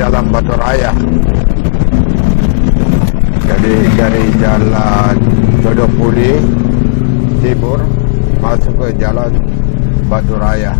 Jalan Batu Raya. Jadi dari Jalan Codopuli Timur masuk ke Jalan Batu Raya.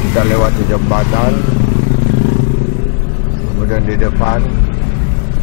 Kita lewati jembatan. Kemudian di depan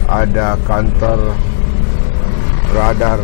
ada kantor radar.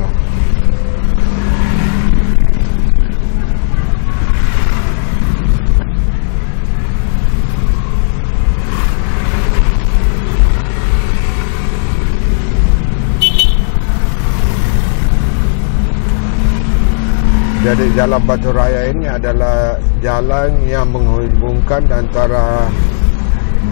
Jadi Jalan Batu Raya ini adalah jalan yang menghubungkan antara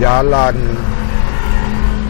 Jalan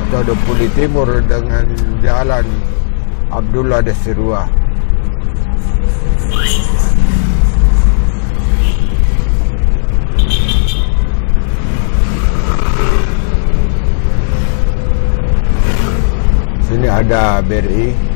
Codopuli Timur dengan Jalan Abdullah Desirua. Sini ada BRI.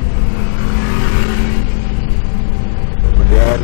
Kemudian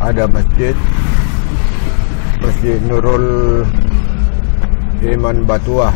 ada Masjid Nurul Iman Batuah.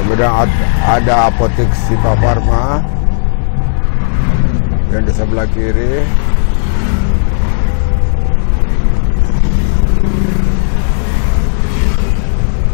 Kemudian ada apotek Sipa Farma yang di sebelah kiri.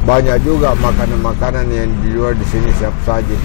Banyak juga makanan-makanan yang dijual di sini siap saji.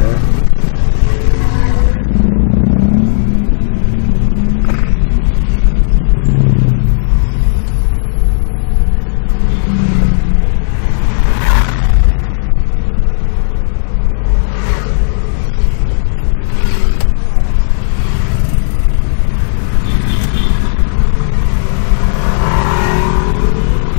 Ya.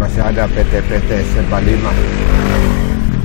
Masih ada PT SMA 5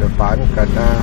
depan, karena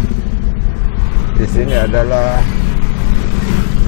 di sini adalah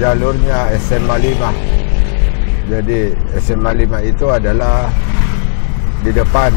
jalurnya SMA 5. Jadi SMA 5 itu adalah di depan,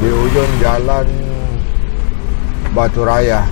di ujung Jalan Batu Raya.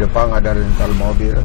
Depan ada rental mobil.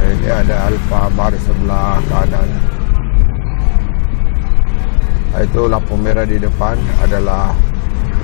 Ini ada Alfamart sebelah kanan. Itu lampu merah di depan adalah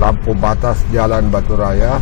lampu batas Jalan Batu Raya.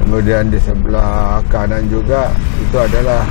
Kemudian di sebelah kanan juga itu adalah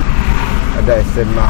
ada SMA.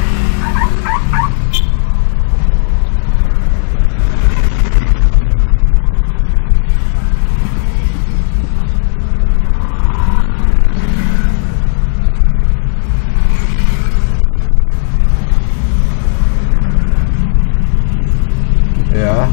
Ya,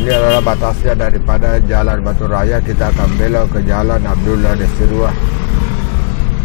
ini adalah batasnya daripada Jalan Batu Raya. Kita akan belok ke Jalan Abdullah Desirua.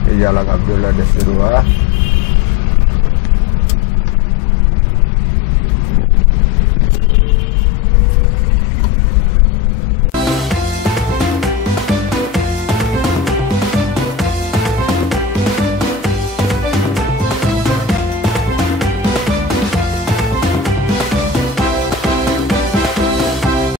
Ini Jalan Abdullah Desirua.